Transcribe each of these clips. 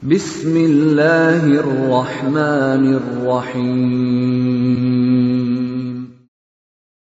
Bismillahirrahmanirrahim.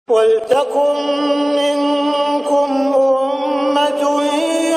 وَلْتَكُنْ مِنْكُمْ أُمَّةٌ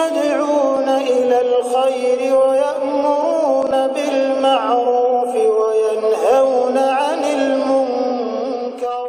يَدْعُونَ إِلَى الْخَيْرِ وَيَأْمُرُونَ بِالْمَعْرُوفِ وَيَنْهَوْنَ عَنِ الْمُنْكَرِ.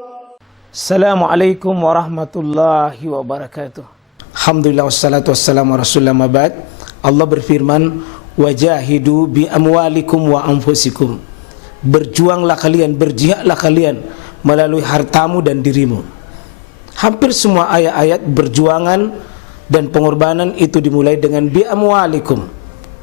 Assalamualaikum warahmatullahi wabarakatuh. Alhamdulillah wassalatu wassalamu rasulullah mabad. Allah berfirman, wajahidu bi amwalikum wa anfusikum. Berjuanglah kalian, berjihadlah kalian melalui hartamu dan dirimu. Hampir semua ayat-ayat berjuangan dan pengorbanan itu dimulai dengan bi amwalikum,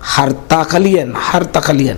harta kalian, harta kalian.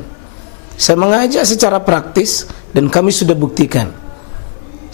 Saya mengajak secara praktis dan kami sudah buktikan.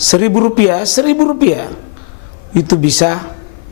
Rp1.000 itu bisa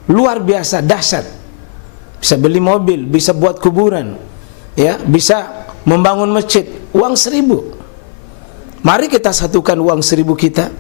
luar biasa dahsyat. Bisa beli mobil, bisa buat kuburan, ya, bisa membangun masjid. Uang 1.000. Mari kita satukan uang 1.000 kita.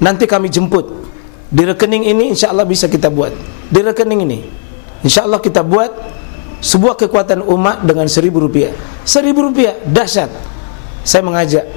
Nanti kami jemput di rekening ini, insya Allah bisa kita buat. Di rekening ini, insya Allah kita buat sebuah kekuatan umat dengan Rp1.000. Rp1.000 dahsyat. Saya mengajak,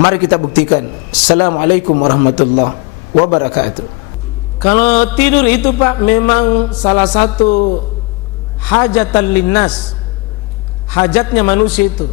mari kita buktikan. Assalamualaikum warahmatullahi wabarakatuh. Kalau tidur itu Pak, memang salah satu hajatan linnas, hajatnya manusia itu.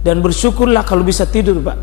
Dan bersyukurlah kalau bisa tidur Pak.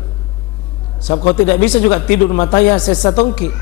Sebab kalau tidak bisa juga tidur matanya sesatongki.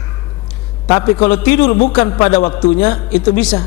Tapi kalau tidur bukan pada waktunya, itu bisa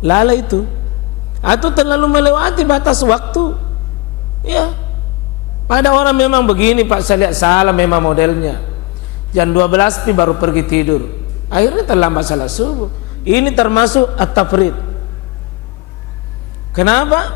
lalai itu, atau terlalu melewati batas waktu. Ya, ada orang memang begini Pak, saya lihat salah memang modelnya. Jam 12 nih baru pergi tidur, akhirnya terlambat salat subuh. Ini termasuk at-tafrid. Kenapa?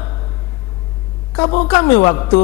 Kamu kami waktu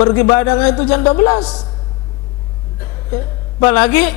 pergi badang itu jam 12 ya. Apalagi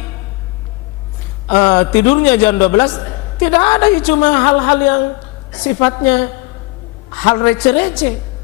tidurnya jam 12. Tidak ada, cuma hal-hal yang sifatnya hal receh-receh.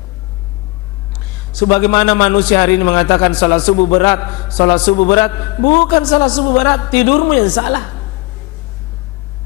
Sebagaimana manusia hari ini mengatakan salat subuh berat, salat subuh berat. Bukan salat subuh berat, tidurmu yang salah.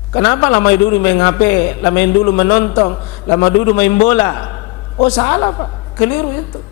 Kenapa lama dulu main HP, lama dulu menonton, lama dulu main bola? Oh salah Pak, keliru itu.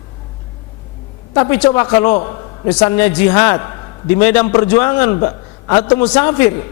Tapi coba kalau misalnya jihad di medan perjuangan Pak, atau musafir,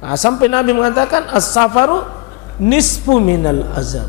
nah, sampai Nabi mengatakan as-safaru nisfu minal azab.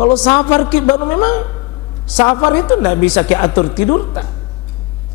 Kalau safar baru memang safar itu tidak bisa atur tidur tak.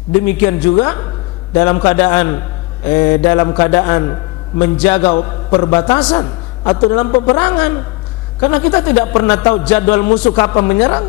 Demikian juga dalam keadaan menjaga perbatasan atau dalam peperangan, karena kita tidak pernah tahu jadwal musuh kapan menyerang.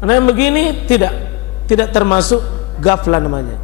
Karena yang begini tidak termasuk ghaflah namanya.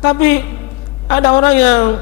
Tapi ada orang yang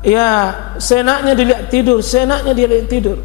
ya senaknya dilihat tidur, senaknya dia lihat tidur.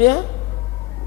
Ya,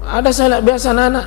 ada saya lihat biasa anak,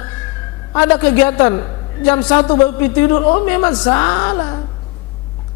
ada kegiatan jam 1 baru pergi tidur. Oh memang salah.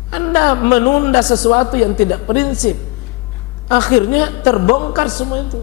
Anda menunda sesuatu yang tidak prinsip, akhirnya terbongkar semua itu.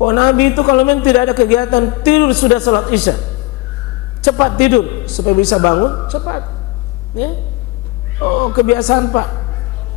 Oh Nabi itu kalau memang tidak ada kegiatan, tidur sudah salat isya, cepat tidur supaya bisa bangun cepat. Ya. Oh kebiasaan Pak,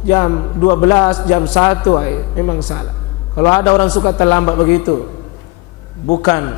jam 12, jam 1, memang salah. Kalau ada orang suka terlambat begitu, bukan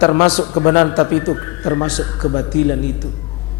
termasuk kebenaran, tapi itu termasuk kebatilan itu.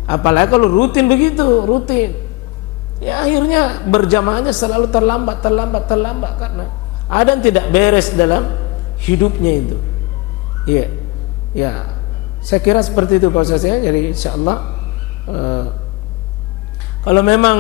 Apalagi kalau rutin begitu, rutin, ya akhirnya berjamaahnya selalu terlambat karena ada yang tidak beres dalam hidupnya itu. Iya, ya, saya kira seperti itu Pak Ustaz ya. Jadi insya Allah kalau memang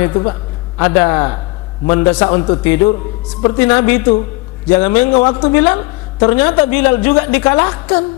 itu Pak, ada mendesak untuk tidur seperti Nabi itu, jangan menunggu waktu Bilal. Ternyata Bilal juga dikalahkan,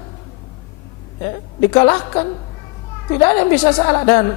ya, dikalahkan. Tidak ada yang bisa salah. Dan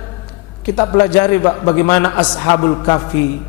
kita pelajari Pak, bagaimana ashabul kahfi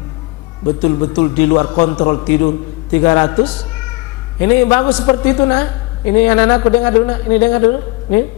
betul-betul di luar kontrol tidur 300. Ini bagus seperti itu nah. Ini anak-anakku dengar dulu nah. Ini dengar dulu. Nih,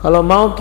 kalau mau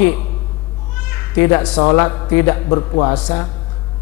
tidak sholat, tidak berpuasa,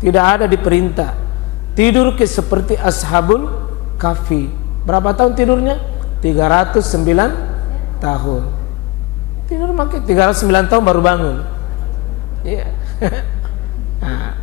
tidak ada diperintah tidur seperti ashabul kahfi. Berapa tahun tidurnya? 309 tahun. Tidur makin 309 tahun baru bangun. Iya. Nah,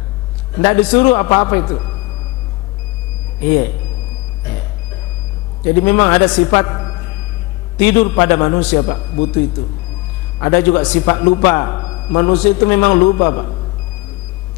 tidak disuruh apa-apa itu. Iya. Jadi memang ada sifat tidur pada manusia, Pak, butuh itu. Ada juga sifat lupa. Manusia itu memang lupa, Pak.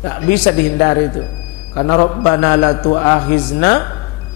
Tak bisa dihindari itu. Karena Rabbana la tu'akhizna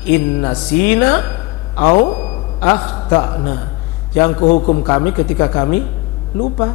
in nasina au akhtana. Jangan kuhukum kami ketika kami lupa.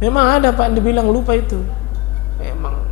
Memang ada, Pak, dibilang lupa itu. Memang.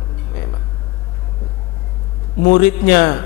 Muridnya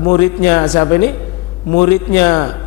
muridnya siapa ini? Muridnya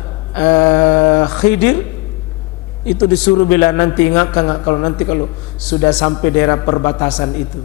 Khidir itu disuruh bila nanti ingat kalau sudah sampai daerah perbatasan itu.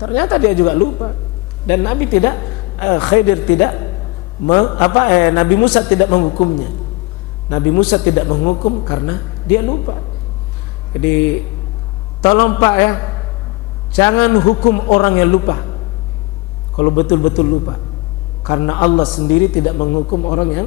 Ternyata dia juga lupa. Dan Nabi tidak Khidir tidak Nabi Musa tidak menghukumnya. Nabi Musa tidak menghukum karena dia lupa. Jadi tolong, Pak, ya, jangan hukum orang yang lupa kalau betul-betul lupa, karena Allah sendiri tidak menghukum orang yang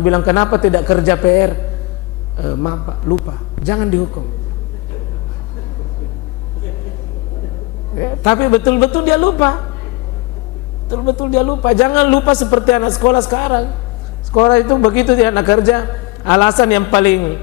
bilang kenapa tidak kerja PR. Maaf, Pak, lupa, jangan dihukum. Ya, tapi betul-betul dia lupa. Betul-betul dia lupa. Jangan lupa seperti anak sekolah sekarang. Sekolah itu begitu dia anak kerja, alasan yang paling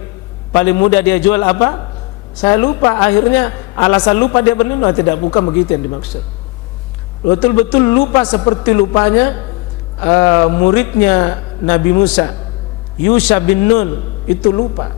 mudah dia jual apa? Saya lupa. Akhirnya alasan lupa dia berlindung. Tidak, bukan begitu yang dimaksud. Betul-betul lupa seperti lupanya muridnya Nabi Musa, Yusha bin Nun, itu lupa.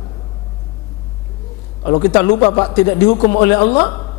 Kalau kita lupa, Pak, tidak dihukum oleh Allah.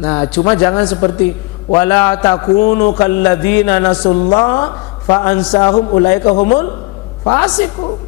Nah, cuma jangan seperti wala takunu kalladzina nasullah fa ansahum ulaika humul fasiqun.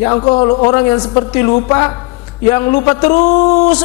Yang kalau orang yang seperti lupa, yang lupa terus,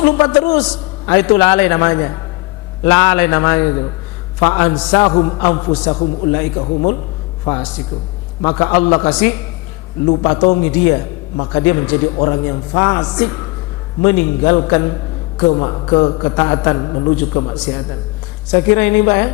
itu lalai namanya. Lalai namanya itu. Fa ansahum anfusahum ulaika humul fasiqun. Maka Allah kasih lupa tongi dia, maka dia menjadi orang yang fasik, meninggalkan ketaatan menuju kemaksiatan. Saya kira ini, Pak, ya.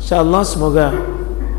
Insyaallah semoga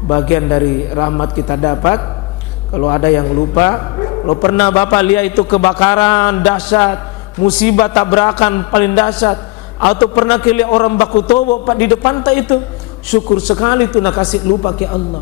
bagian dari rahmat kita dapat. Kalau ada yang lupa, kalau pernah Bapak lihat itu kebakaran dahsyat, musibah tabrakan paling dahsyat, atau pernah lihat orang baku tobo Pak di depan tak itu, syukur sekali itu nak kasih lupa ke Allah.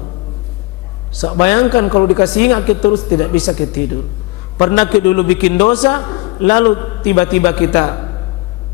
So, bayangkan kalau dikasih ingat kita terus tidak bisa kita tidur. Pernah kita dulu bikin dosa, lalu tiba-tiba kita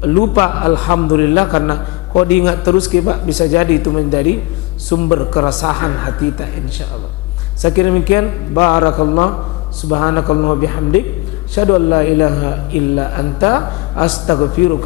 lupa, alhamdulillah, karena kalau diingat terus kita bisa jadi itu menjadi sumber keresahan hati kita, insyaallah. Saya kira demikian. Barakallah, subhanakallah wa bihamdik, syahadu an la ilaha illa anta, astaghfiruka